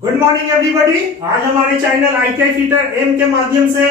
Good morning everybody. आज हमारे channel ITI fitter M के माध्यम से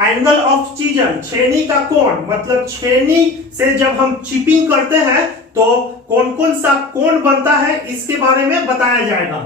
एंगल ऑफ चीजल, छेनी का कोण, मतलब छेनी से जब हम चिपिंग करते हैं तो कौन कौन सा कोण बनता है इसके बारे में बताया जाएगा।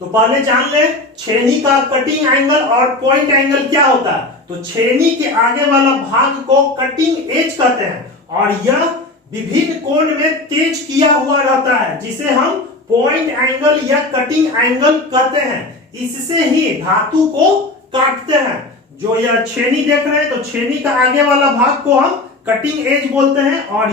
तो पहले जान ले छेनी का कटिंग एंगल और पॉइंट एंगल क्या होता है। तो छेनी के आगे वाला भाग को कटिंग एज कहते हैं और यह विभिन्न कोण में तेज किया हुआ रहता है जिसे हम पॉइंट एंगल या कटिंग एंगल कहते हैं। इससे ही धातु को काटते हैं। जो यह छेनी देख रहे हैं तो छेनी का आगे वाला भाग को हम कटिंग एज बोलते हैं और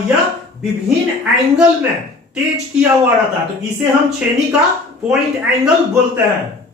यह विभिन्न एंगल में तेज किया हुआ रहता है, तो इसे हम छेनी का पॉइंट एंगल बोलते हैं।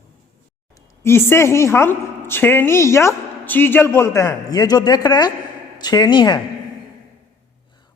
इसे ही हम छेनी या चीजल बोलते हैं। ये जो देख रहे हैं छेनी है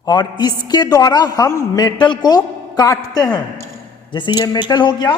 और इसके द्वारा हम मेटल को काटते हैं। जैसे ये मेटल हो गया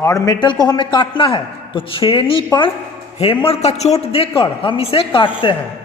और मेटल को हमें काटना है तो छेनी पर हैमर का चोट देकर हम इसे काटते हैं।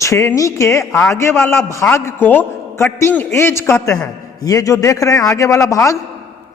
छेनी के आगे वाला भाग को कटिंग एज कहते हैं। ये जो देख रहे हैं आगे वाला भाग,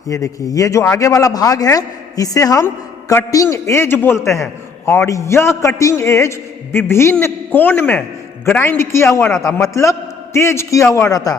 ये देखिए, ये जो आगे वाला भाग है इसे हम कटिंग एज बोलते हैं और यह कटिंग एज विभिन्न कोण में ग्राइंड किया हुआ रहता, मतलब तेज किया हुआ रहता,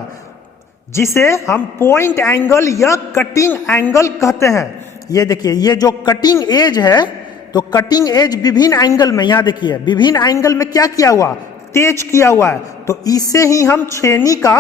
जिसे हम पॉइंट एंगल या कटिंग एंगल कहते हैं। ये देखिए, ये जो कटिंग एज है तो कटिंग एज विभिन्न एंगल में, यहां देखिए विभिन्न एंगल में क्या किया हुआ, तेज किया हुआ है, तो इसे ही हम छेनी का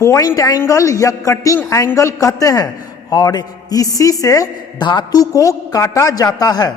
पॉइंट एंगल या कटिंग एंगल कहते हैं और इसी से धातु को काटा जाता है।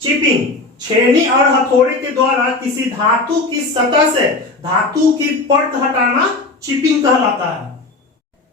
चिपिंग, छेनी और हथौड़े के द्वारा किसी धातु की सतह से धातु की परत हटाना चिपिंग कहलाता है।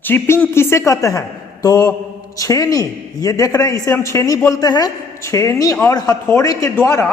चिपिंग किसे कहते हैं तो छेनी, ये देख रहे हैं इसे हम छेनी बोलते हैं। छेनी और हथौड़े के द्वारा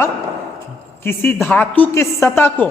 किसी धातु के सतह को,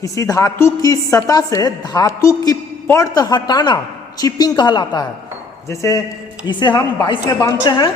किसी धातु की सतह से धातु की परत हटाना चिपिंग कहलाता है। जैसे इसे हम 22 में बांधते हैं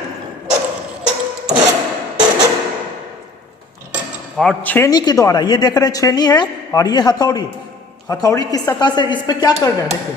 और छेनी के द्वारा, ये देख रहे हैं छेनी है और ये हथौड़ी, हथौड़ी की सतह से इस पे क्या कर रहे हैं देखिए।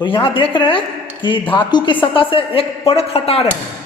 तो यहां देख रहे हैं कि धातु की सतह से एक परत हटा रहे हैं।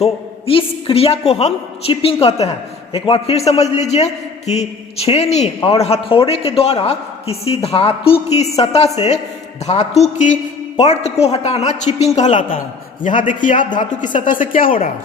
तो इस क्रिया को हम चिपिंग कहते हैं। एक बार फिर समझ लीजिए कि छेनी और हथौड़े के द्वारा किसी धातु की सतह से धातु की परत को हटाना चिपिंग कहलाता है। यहां देखिए आप, धातु की सतह से क्या हो रहा है,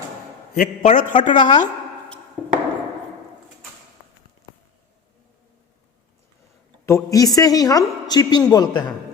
एक परत हट रहा है, तो इसे ही हम चिपिंग बोलते हैं।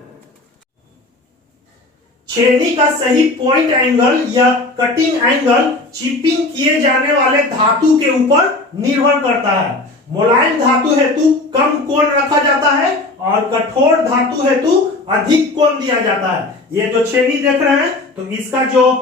छेनी का सही पॉइंट एंगल या कटिंग एंगल चिपिंग किए जाने वाले धातु के ऊपर निर्भर करता है। मुलायम धातु हेतु कम कोण रखा जाता है और कठोर धातु हेतु अधिक कोण दिया जाता है। ये जो छेनी देख रहे हैं तो इसका जो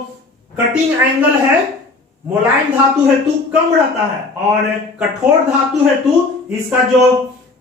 कटिंग एंगल है मुलायम धातु हेतु कम रहता है और कठोर धातु हेतु इसका जो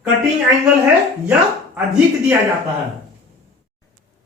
कटिंग एंगल है यह अधिक दिया जाता है।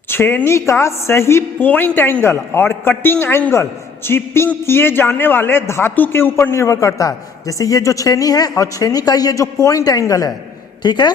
छेनी का सही पॉइंट एंगल और कटिंग एंगल चिपिंग किए जाने वाले धातु के ऊपर निर्भर करता है। जैसे ये जो छेनी है और छेनी का ये जो पॉइंट एंगल है, ठीक है,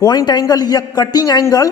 पॉइंट एंगल या कटिंग एंगल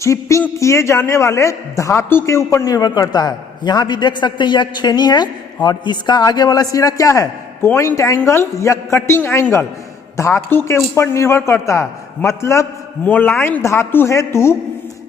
चिपिंग किए जाने वाले धातु के ऊपर निर्भर करता है। यहां भी देख सकते हैं यह एक छेनी है और इसका आगे वाला सिरा क्या है, पॉइंट एंगल या कटिंग एंगल धातु के ऊपर निर्भर करता है। मतलब मुलायम धातु हेतु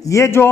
ये जो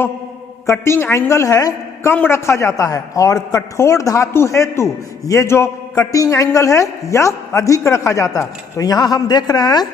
कटिंग एंगल है कम रखा जाता है और कठोर धातु हेतु ये जो कटिंग एंगल है यह अधिक रखा जाता है। तो यहां हम देख रहे हैं,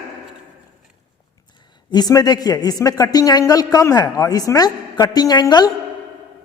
इसमें देखिए, इसमें कटिंग एंगल कम है और इसमें कटिंग एंगल,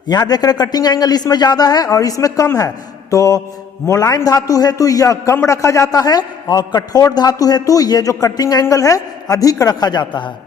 यहां देख रहे हैं कटिंग एंगल इसमें ज्यादा है और इसमें कम है। तो मुलायम धातु हेतु यह कम रखा जाता है और कठोर धातु हेतु ये जो कटिंग एंगल है अधिक रखा जाता है।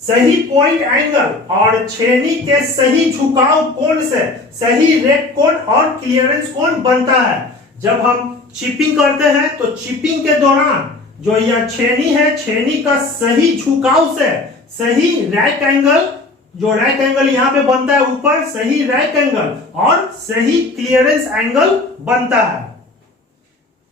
सही पॉइंट एंगल और छेनी के सही झुकाव कोण से सही रेट कोण और क्लियरेंस कोण बनता है। जब हम चिपिंग करते हैं तो चिपिंग के दौरान जो यह छेनी है, छेनी का सही झुकाव से सही राइट एंगल, जो राइट एंगल यहां पे बनता है ऊपर, सही राइट एंगल और सही क्लियरेंस एंगल बनता है।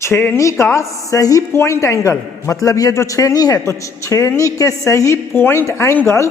छेनी का सही पॉइंट एंगल, मतलब ये जो छेनी है तो छेनी के सही पॉइंट एंगल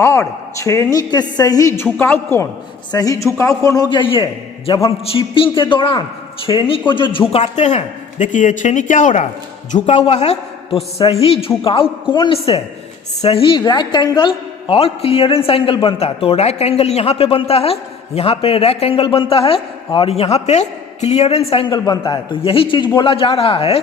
और छेनी के सही झुकाव कोण, सही झुकाव कोण हो गया ये, जब हम चिपिंग के दौरान छेनी को जो झुकाते हैं, देखिए ये छेनी क्या हो रहा है, झुका हुआ है, तो सही झुकाव कोण से सही रैक एंगल और क्लियरेंस एंगल बनता है। तो रैक एंगल यहाँ पे बनता है, यहाँ पे रैक एंगल बनता है और यहाँ पे क्लियरेंस एंगल बनता है। तो यही चीज बोला जा रहा है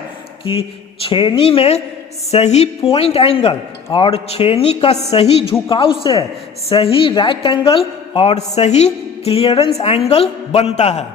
कि छेनी में सही पॉइंट एंगल और छेनी का सही झुकाव से सही रैक एंगल और सही क्लियरेंस एंगल बनता है।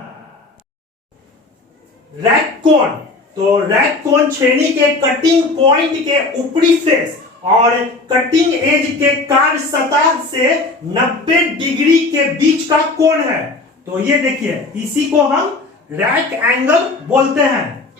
रैक कोण, तो रैक कोण छेनी के कटिंग पॉइंट के ऊपरी फेस और कटिंग एज के कार्य सतह से 90 डिग्री के बीच का कोण है। तो ये देखिए, इसी को हम रैक एंगल बोलते हैं।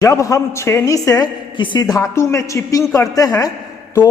जब हम छेनी से किसी धातु में चिपिंग करते हैं तो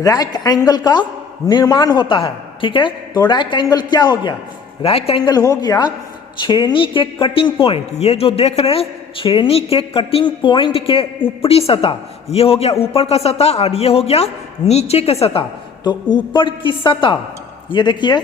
रैक एंगल का निर्माण होता है, ठीक है। तो रैक एंगल क्या हो गया, रैक एंगल हो गया छेनी के कटिंग पॉइंट, ये जो देख रहे हैं छेनी के कटिंग पॉइंट के ऊपरी सतह, ये हो गया ऊपर का सतह और ये हो गया नीचे के सतह। तो ऊपर की सतह, ये देखिए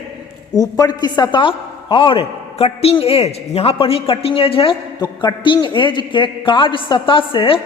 ऊपर की सतह और कटिंग एज, यहां पर ही कटिंग एज है, तो कटिंग एज के कार्य सतह से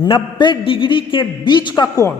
90 डिग्री के बीच का कोण।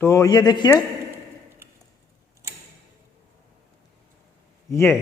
तो ये देखिए, ये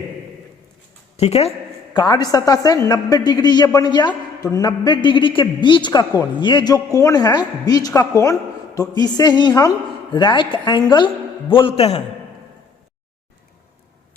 ठीक है, कार्य सतह से 90 डिग्री ये बन गया। तो 90 डिग्री के बीच का कोण, ये जो कोण है बीच का कोण, तो इसे ही हम रैक एंगल बोलते हैं।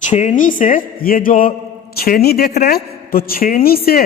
छेनी से, ये जो छेनी देख रहे हैं, तो छेनी से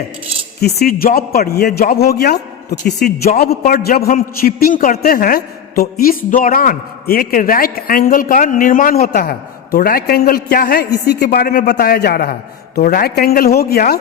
किसी जॉब पर, ये जॉब हो गया, तो किसी जॉब पर जब हम चिपिंग करते हैं तो इस दौरान एक रैक एंगल का निर्माण होता है। तो रैक एंगल क्या है, इसी के बारे में बताया जा रहा है। तो रैक एंगल हो गया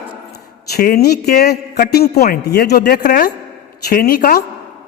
छेनी के कटिंग पॉइंट, ये जो देख रहे हैं छेनी का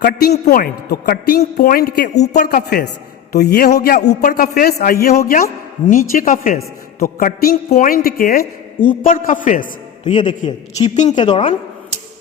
कटिंग पॉइंट, तो कटिंग पॉइंट के ऊपर का फेस, तो ये हो गया ऊपर का फेस और ये हो गया नीचे का फेस। तो कटिंग पॉइंट के ऊपर का फेस, तो ये देखिए चिपिंग के दौरान,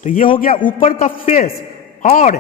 तो ये हो गया ऊपर का फेस और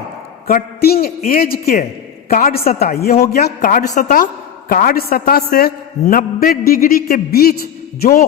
कटिंग एज के कार्य सतह, ये हो गया कार्य सतह, कार्य सतह से 90 डिग्री के बीच जो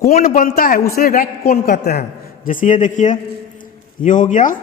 कोण बनता है उसे रैक कोण कहते हैं। जैसे ये देखिए, ये हो गया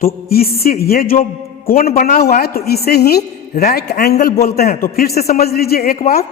तो इससे ये जो कोण बना हुआ है तो इसे ही रैक एंगल बोलते हैं। तो फिर से समझ लीजिए एक बार,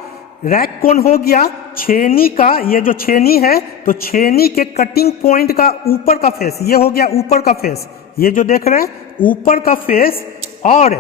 रैक कोण हो गया छेनी का, ये जो छेनी है तो छेनी के कटिंग पॉइंट का ऊपर का फेस, ये हो गया ऊपर का फेस, ये जो देख रहे हैं ऊपर का फेस और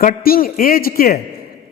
कटिंग एज के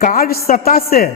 कार्य सतह से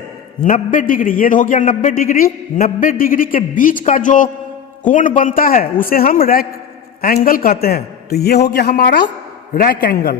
90 डिग्री, ये हो गया 90 डिग्री, 90 डिग्री के बीच का जो कोण बनता है उसे हम रैक एंगल कहते हैं। तो ये हो गया हमारा रैक एंगल।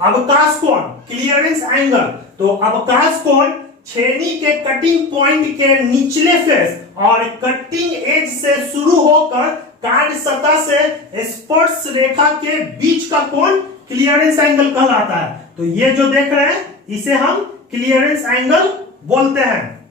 अवकाश कोण, क्लियरेंस एंगल, तो अवकाश कोण छेनी के कटिंग पॉइंट के निचले फेस और कटिंग एज से शुरू होकर कार्य सतह से स्पर्श रेखा के बीच का कोण क्लियरेंस एंगल कहलाता है। तो ये जो देख रहे हैं इसे हम क्लियरेंस एंगल बोलते हैं।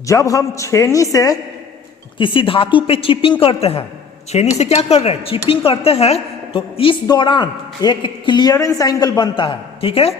जब हम छेनी से किसी धातु पे चिपिंग करते हैं, छेनी से क्या कर रहे हैं, चिपिंग करते हैं, तो इस दौरान एक क्लियरेंस एंगल बनता है, ठीक है।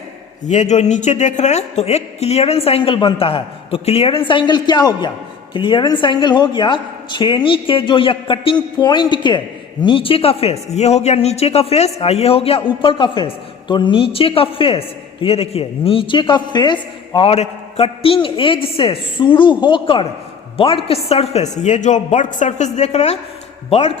ये जो नीचे देख रहे हैं तो एक क्लियरेंस एंगल बनता है। तो क्लियरेंस एंगल क्या हो गया, क्लियरेंस एंगल हो गया छेनी के जो या कटिंग पॉइंट के नीचे का फेस, ये हो गया नीचे का फेस और ये हो गया ऊपर का फेस। तो नीचे का फेस, तो ये देखिए नीचे का फेस और कटिंग एज से शुरू होकर वर्क सरफेस, ये जो वर्क सरफेस देख रहे हैं, वर्क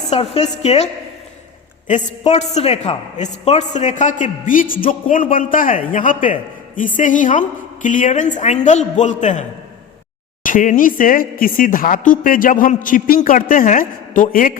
सरफेस के स्पर्श रेखा के बीच जो कोण बनता है यहां पे, इसे ही हम क्लियरेंस एंगल बोलते हैं। छेनी से किसी धातु पे जब हम चिपिंग करते हैं तो एक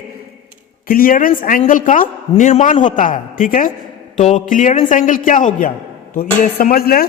क्लियरेंस एंगल का निर्माण होता है, ठीक है। तो क्लियरेंस एंगल क्या हो गया, तो ये समझ लें।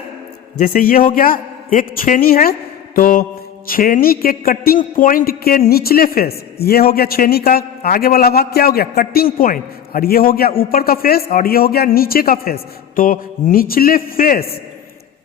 जैसे ये हो गया एक छेनी है, तो छेनी के कटिंग पॉइंट के निचले फेस, ये हो गया छेनी का आगे वाला भाग, क्या हो गया कटिंग पॉइंट, और ये हो गया ऊपर का फेस, और ये हो गया नीचे का फेस। तो निचले फेस,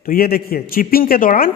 तो ये देखिए चिपिंग के दौरान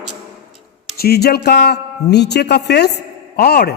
चीजल का नीचे का फेस और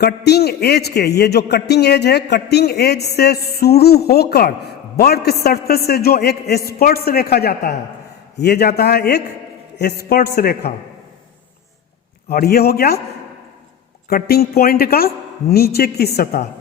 कटिंग एज के, ये जो कटिंग एज है, कटिंग एज से शुरू होकर वर्क सरफेस से जो एक स्पर्श रेखा जाता है, ये जाता है एक स्पर्श रेखा, और ये हो गया कटिंग पॉइंट का नीचे की सतह,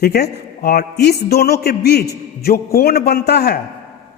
ठीक है। और इस दोनों के बीच जो कोण बनता है,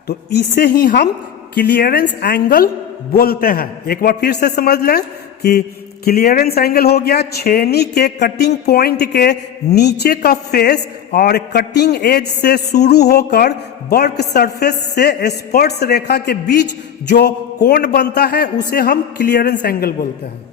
तो इसे ही हम क्लियरेंस एंगल बोलते हैं। एक बार फिर से समझ लें कि क्लियरेंस एंगल हो गया छेनी के कटिंग पॉइंट के नीचे का फेस और कटिंग एज से शुरू होकर वर्क सरफेस से स्पर्श रेखा के बीच जो कोण बनता है, उसे हम क्लियरेंस एंगल बोलते हैं।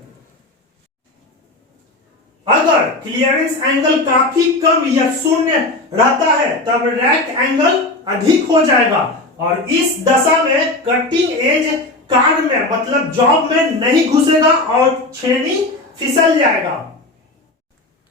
अगर क्लियरेंस एंगल काफी कम या शून्य रहता है तब रैक एंगल अधिक हो जाएगा, और इस दशा में कटिंग एज कार्ड में मतलब जॉब में नहीं घुसेगा और छेनी फिसल जाएगा।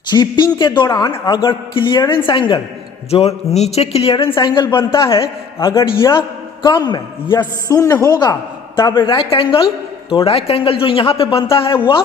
चिपिंग के दौरान अगर क्लियरेंस एंगल, जो नीचे क्लियरेंस एंगल बनता है, अगर यह कम या शून्य होगा तब रैक एंगल, तो रैक एंगल जो यहां पे बनता है वह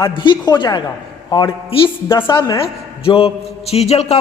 अधिक हो जाएगा, और इस दशा में जो चीजल का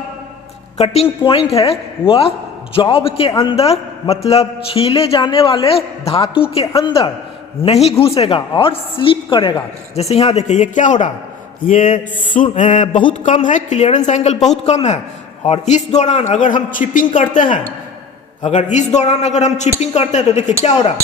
कटिंग पॉइंट है वह जॉब के अंदर मतलब छीले जाने वाले धातु के अंदर नहीं घुसेगा और स्लिप करेगा। जैसे यहां देखिए ये क्या हो रहा है, ये बहुत कम है, क्लियरेंस एंगल बहुत कम है, और इस दौरान अगर हम चिपिंग करते हैं, तो देखिए क्या हो रहा है,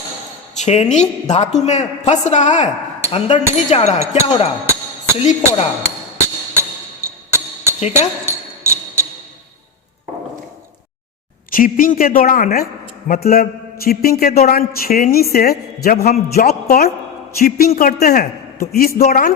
छेनी धातु में फंस रहा है, अंदर नहीं जा रहा है, क्या हो रहा है, स्लिप हो रहा है, ठीक है। चिपिंग के दौरान चिपिंग के दौरान छेनी से जब हम जॉब पर चिपिंग करते हैं तो इस दौरान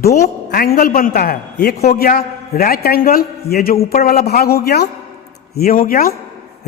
दो एंगल बनता है। एक हो गया रैक एंगल, ये जो ऊपर वाला भाग हो गया ये हो गया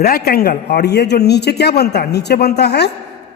रैक एंगल, और ये जो नीचे क्या बनता है, नीचे बनता है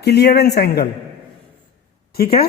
क्लियरेंस एंगल, ठीक है।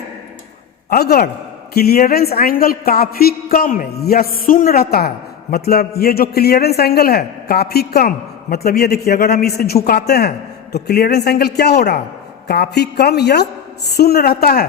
अगर क्लियरेंस एंगल काफी कम या शून्य रहता है, मतलब ये जो क्लियरेंस एंगल है काफी कम, मतलब ये देखिए अगर हम इसे झुकाते हैं तो क्लियरेंस एंगल क्या हो रहा है, काफी कम या शून्य रहता है,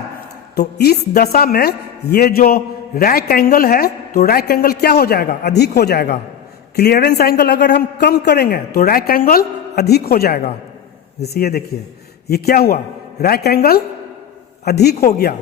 तो इस दशा में ये जो रैक एंगल है, तो रैक एंगल क्या हो जाएगा, अधिक हो जाएगा। क्लियरेंस एंगल अगर हम कम करेंगे तो रैक एंगल अधिक हो जाएगा। जैसे ये देखिए ये क्या हुआ, रैक एंगल अधिक हो गया,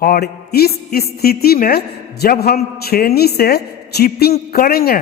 और इस स्थिति में जब हम छेनी से चिपिंग करेंगे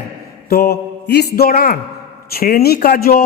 तो इस दौरान छेनी का जो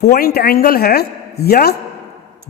पॉइंट एंगल है यह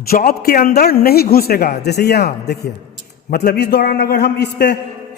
जॉब के अंदर नहीं घुसेगा। जैसे यहाँ देखिए, मतलब इस दौरान अगर हम इस पे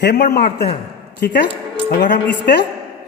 हैमर मारते हैं, ठीक है, अगर हम इस पे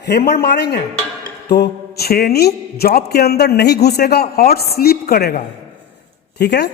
हैमर मारेंगे तो छेनी जॉब के अंदर नहीं घुसेगा और स्लिप करेगा, ठीक है।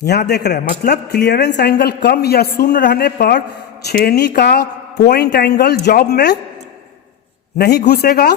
यहां देख रहे हैं, मतलब क्लियरेंस एंगल कम या शून्य रहने पर छेनी का पॉइंट एंगल जॉब में नहीं घुसेगा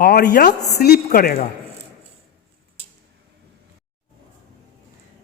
और यह स्लिप करेगा।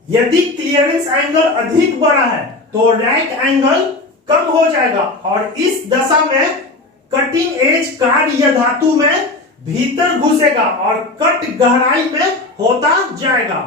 यदि क्लियरेंस एंगल अधिक बड़ा है तो रैक एंगल कम हो जाएगा, और इस दशा में कटिंग एज कार्ड या धातु में भीतर घुसेगा और कट गहराई में होता जाएगा।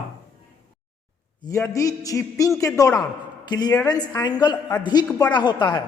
यदि चिपिंग के दौरान क्लियरेंस एंगल अधिक बड़ा होता है,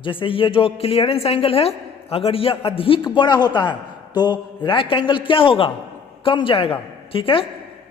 जैसे ये जो क्लियरेंस एंगल है अगर यह अधिक बड़ा होता है तो रैक एंगल क्या होगा, कम जाएगा, ठीक है।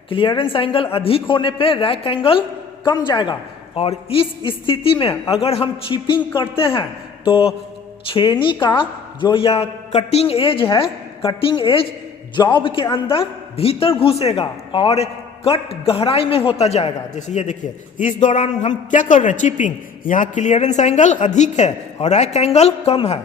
क्लियरेंस एंगल अधिक होने पे रैक एंगल कम जाएगा, और इस स्थिति में अगर हम चिपिंग करते हैं तो छेनी का जो यह कटिंग एज है, कटिंग एज जॉब के अंदर भीतर घुसेगा और कट गहराई में होता जाएगा। जैसे ये देखिए, इस दौरान हम क्या कर रहे हैं, चिपिंग। यहाँ क्लियरेंस एंगल अधिक है और रैक एंगल कम है।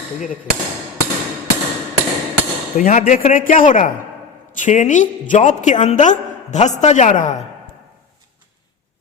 तो ये देखिए, तो यहाँ देख रहे हैं क्या हो रहा है, छेनी जॉब के अंदर धंसता जा रहा है।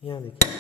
यहाँ देखिए,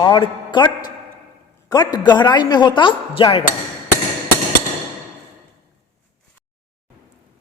और कट गहराई में होता जाएगा।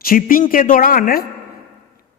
चिपिंग के दौरान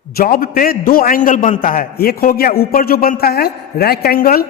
जॉब पे दो एंगल बनता है। एक हो गया ऊपर जो बनता है रैक एंगल,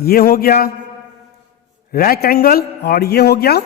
ये हो गया रैक एंगल, और ये हो गया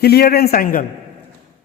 क्लियरेंस एंगल।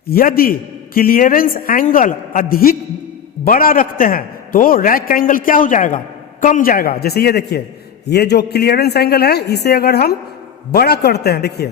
यदि क्लियरेंस एंगल अधिक बड़ा रखते हैं तो रैक एंगल क्या हो जाएगा, कम जाएगा। जैसे ये देखिए, ये जो क्लियरेंस एंगल है इसे अगर हम बड़ा करते हैं, देखिए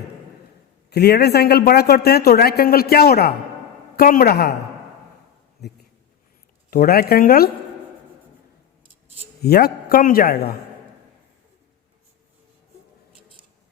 क्लियरेंस एंगल बड़ा करते हैं तो रैक एंगल क्या हो रहा, कम रहा। देखिए, तो रैक एंगल यह कम जाएगा।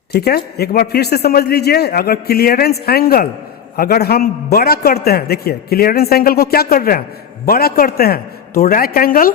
ठीक है, एक बार फिर से समझ लीजिए, अगर क्लियरेंस एंगल अगर हम बड़ा करते हैं, देखिए क्लियरेंस एंगल को क्या कर रहे हैं, बड़ा करते हैं, तो रैक एंगल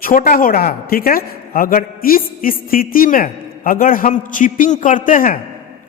छोटा हो रहा है। ठीक है, अगर इस स्थिति में अगर हम चिपिंग करते हैं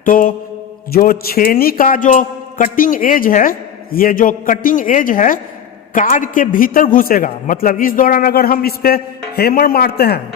तो जो छेनी का जो कटिंग एज है, ये जो कटिंग एज है कार्ड के भीतर घुसेगा। मतलब इस दौरान अगर हम इस पे हैमर मारते हैं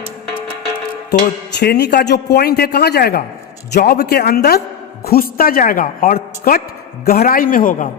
तो छेनी का जो पॉइंट है कहां जाएगा, जॉब के अंदर घुसता जाएगा और कट गहराई में होगा।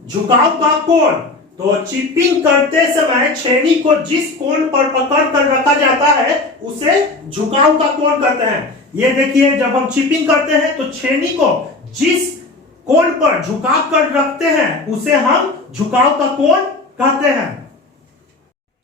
झुकाव का कोण, तो चिपिंग करते समय छेनी को जिस कोण पर पकड़ कर रखा जाता है उसे झुकाव का कोण कहते हैं। ये देखिए, जब हम चिपिंग करते हैं तो छेनी को जिस कोण पर झुका कर रखते हैं उसे हम झुकाव का कोण कहते हैं।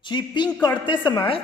चिपिंग करते समय,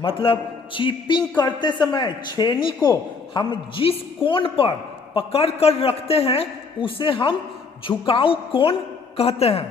मतलब चिपिंग करते समय छेनी को हम जिस कोण पर पकड़ कर रखते हैं उसे हम झुकाव कोण कहते हैं।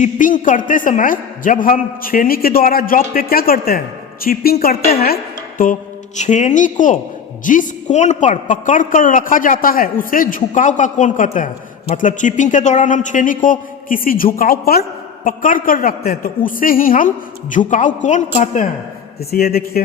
चिपिंग करते समय जब हम छेनी के द्वारा जॉब पे क्या करते हैं, चिपिंग करते हैं, तो छेनी को जिस कोण पर पकड़ कर रखा जाता है उसे झुकाव का कोण कहते हैं। मतलब चिपिंग के दौरान हम छेनी को किसी झुकाव पर पकड़ कर रखते हैं तो उसे ही हम झुकाव कोण कहते हैं। जैसे ये देखिए,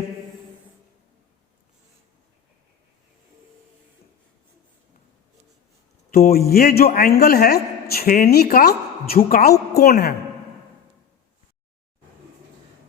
तो ये जो एंगल है छेनी का झुकाव कोण है।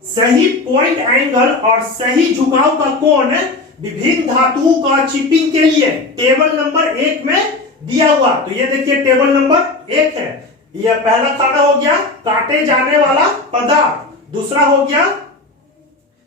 सही पॉइंट एंगल और सही झुकाव का कोण विभिन्न धातुओं का चिपिंग के लिए टेबल नंबर 1 में दिया हुआ। तो ये देखिए, टेबल नंबर 1 है। यह पहला खाना हो गया काटे जाने वाला पदार्थ, दूसरा हो गया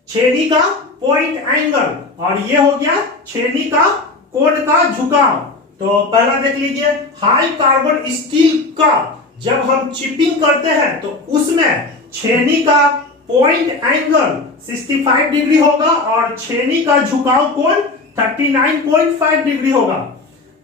छेनी का पॉइंट एंगल, और ये हो गया छेनी का कोण का झुकाव। तो पहला देख लीजिए, हाई कार्बन स्टील का जब हम चिपिंग करते हैं तो उसमें छेनी का पॉइंट एंगल 65 डिग्री होगा और छेनी का झुकाव कोण 39.5 डिग्री होगा।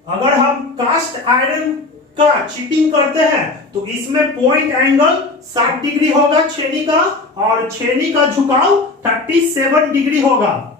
अगर हम कास्ट आयरन का चिपिंग करते हैं तो इसमें पॉइंट एंगल 60 डिग्री होगा छेनी का, और छेनी का झुकाव 37 डिग्री होगा।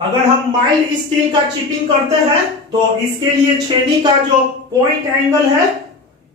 अगर हम माइल्ड स्टील का चिपिंग करते हैं तो इसके लिए छेनी का जो पॉइंट एंगल है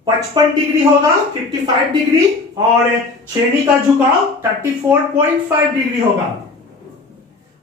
55 डिग्री होगा, 55 डिग्री, और छेनी का झुकाव 34.5 डिग्री होगा।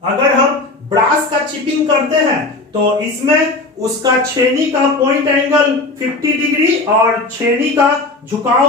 अगर हम ब्रास का चिपिंग करते हैं तो इसमें उसका छेनी का पॉइंट एंगल 50 डिग्री और छेनी का झुकाव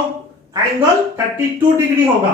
एंगल 32 डिग्री होगा।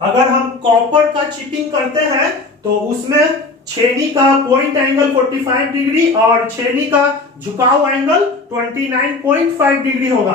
अगर हम कॉपर का चिपिंग करते हैं तो उसमें छेनी का पॉइंट एंगल 45 डिग्री और छेनी का झुकाव एंगल 29.5 डिग्री होगा।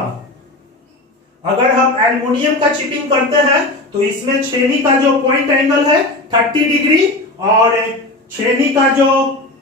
अगर हम एल्युमिनियम का चिपिंग करते हैं तो इसमें छेनी का जो पॉइंट एंगल है 30 डिग्री और छेनी का जो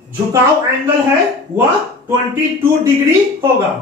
झुकाव एंगल है वह 22 डिग्री होगा।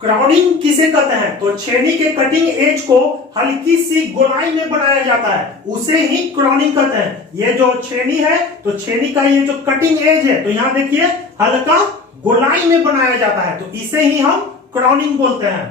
क्राउनिंग किसे कहते हैं, तो छेनी के कटिंग एज को हल्की सी गोलाई में बनाया जाता है, उसे ही क्राउनिंग कहते हैं। ये जो छेनी है तो छेनी का ये जो कटिंग एज है तो यहां देखिए हल्का गोलाई में बनाया जाता है, तो इसे ही हम क्राउनिंग बोलते हैं।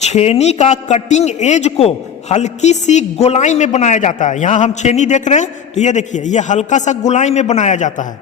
छेनी का कटिंग एज को हल्की सी गोलाई में बनाया जाता है। यहां हम छेनी देख रहे हैं तो ये देखिए, ये हल्का सा गोलाई में बनाया जाता है।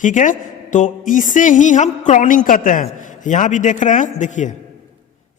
ठीक है, तो इसे ही हम क्राउनिंग कहते हैं। यहां भी देख रहे हैं, देखिए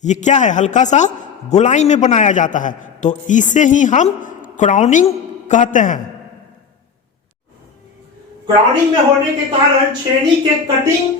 ये क्या है, हल्का सा गोलाई में बनाया जाता है, तो इसे ही हम क्राउनिंग कहते हैं। क्राउनिंग में होने के कारण छेनी के कटिंग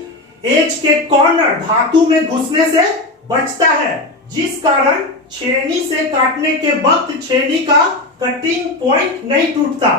एज के कॉर्नर धातु में घुसने से बचता है, जिस कारण छेनी से काटने के वक्त छेनी का कटिंग पॉइंट नहीं टूटता।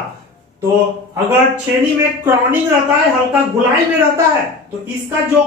तो अगर छेनी में क्राउनिंग रहता है, हल्का गुलाई में रहता है, तो इसका जो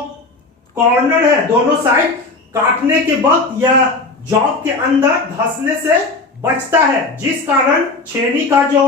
कॉर्नर है दोनों साइड काटने के वक्त या जॉब के अंदर धंसने से बचता है, जिस कारण छेनी का जो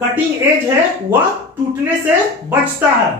कटिंग एज है वह टूटने से बचता है।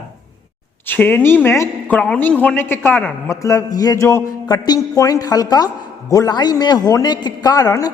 छेनी में क्राउनिंग होने के कारण, मतलब ये जो कटिंग पॉइंट हल्का गोलाई में होने के कारण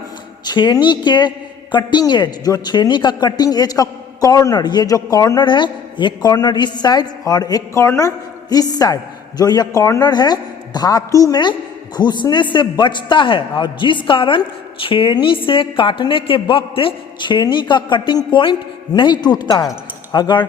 छेनी के कटिंग एज, जो छेनी का कटिंग एज का कॉर्नर, ये जो कॉर्नर है, एक कॉर्नर इस साइड और एक कॉर्नर इस साइड, जो ये कॉर्नर है धातु में घुसने से बचता है, और जिस कारण छेनी से काटने के वक्त छेनी का कटिंग पॉइंट नहीं टूटता है। अगर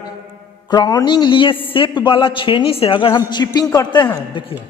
क्राउनिंग लिए शेप वाला छेनी से अगर हम चिपिंग करते हैं, देखिए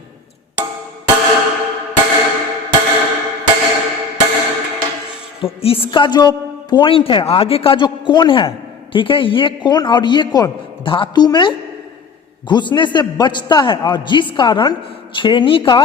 तो इसका जो पॉइंट है, आगे का जो कोण है, ठीक है, ये कोण और ये कोण धातु में घुसने से बचता है, और जिस कारण छेनी का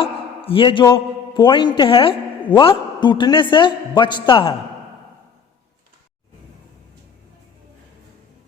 ये जो पॉइंट है वह टूटने से बचता है।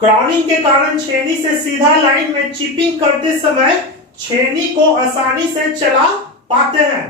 क्राउनिंग के कारण छेनी से सीधा लाइन में चिपिंग करते समय छेनी को आसानी से चला पाते हैं।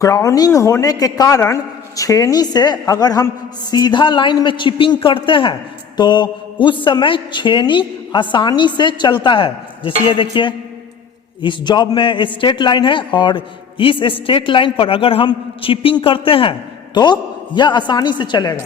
क्राउनिंग होने के कारण छेनी से अगर हम सीधा लाइन में चिपिंग करते हैं तो उस समय छेनी आसानी से चलता है। जैसे ये देखिए, इस जॉब में स्ट्रेट लाइन है और इस स्ट्रेट लाइन पर अगर हम चिपिंग करते हैं तो यह आसानी से चलेगा।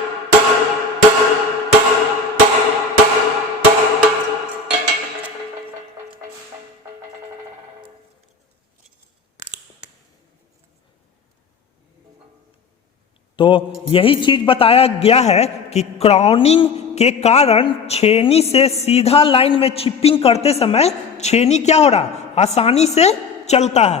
तो यही चीज बताया गया है कि क्राउनिंग के कारण छेनी से सीधा लाइन में चिपिंग करते समय छेनी क्या हो रहा है, आसानी से चलता है।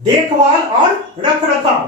देखभाल और रखरखाव,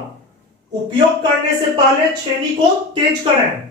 उपयोग करने से पहले छेनी को तेज करें।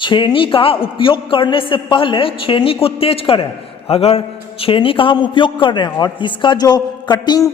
छेनी का उपयोग करने से पहले छेनी को तेज करें। अगर छेनी का हम उपयोग कर रहे हैं और इसका जो कटिंग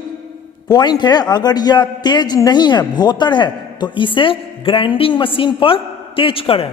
पॉइंट है अगर यह तेज नहीं है, भोतर है, तो इसे ग्राइंडिंग मशीन पर तेज करें।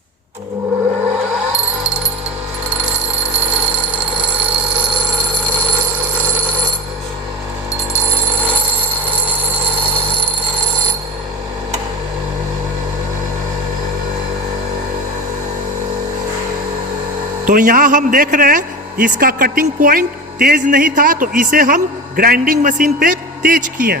तो यहां हम देख रहे हैं इसका कटिंग पॉइंट तेज नहीं था, तो इसे हम ग्राइंडिंग मशीन पे तेज किए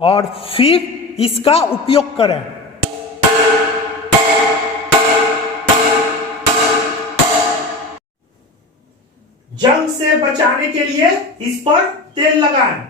और फिर इसका उपयोग करें। जंग से बचाने के लिए इस पर तेल लगाएं।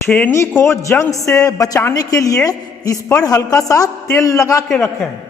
छेनी को जंग से बचाने के लिए इस पर हल्का सा तेल लगा के रखें।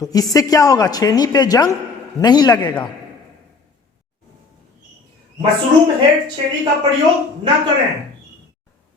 तो इससे क्या होगा, छेनी पे जंग नहीं लगेगा। मशरूम हेड छेनी का प्रयोग न करें।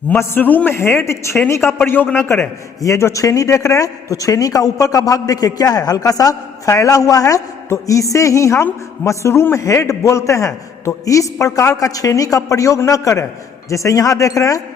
मशरूम हेड छेनी का प्रयोग न करें। ये जो छेनी देख रहे हैं, तो छेनी का ऊपर का भाग देखिए क्या है, हल्का सा फैला हुआ है, तो इसे ही हम मशरूम हेड बोलते हैं। तो इस प्रकार का छेनी का प्रयोग न करें। जैसे यहां देख रहे हैं,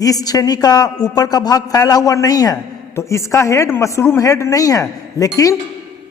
इस छेनी का ऊपर का भाग फैला हुआ नहीं है, तो इसका हेड मशरूम हेड नहीं है, लेकिन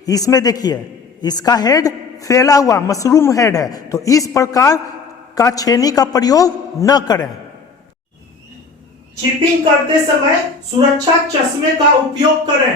इसमें देखिए इसका हेड फैला हुआ मशरूम हेड है। तो इस प्रकार का छेनी का प्रयोग न करें। चिपिंग करते समय सुरक्षा चश्मे का उपयोग करें।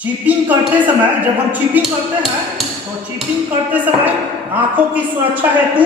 चिपिंग करते समय, जब हम चिपिंग करते हैं तो चिपिंग करते समय आंखों की सुरक्षा हेतु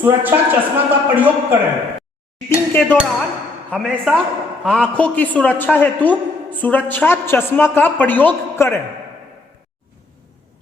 सुरक्षा चश्मा का प्रयोग करें। चिपिंग के दौरान हमेशा आंखों की सुरक्षा हेतु सुरक्षा चश्मा का प्रयोग करें।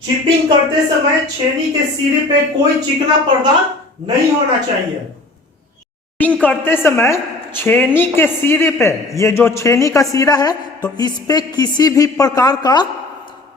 चिपिंग करते समय छेनी के सिरे पे कोई चिकना पर्दा नहीं होना चाहिए। चिपिंग करते समय छेनी के सिरे पे, ये जो छेनी का सिरा है, तो इस पे किसी भी प्रकार का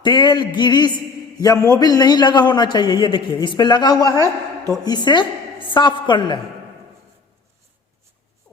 तेल, ग्रीस या मोबिल नहीं लगा होना चाहिए। ये देखिए इस पे लगा हुआ है, तो इसे साफ कर लें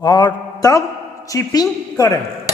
और तब चिपिंग करें।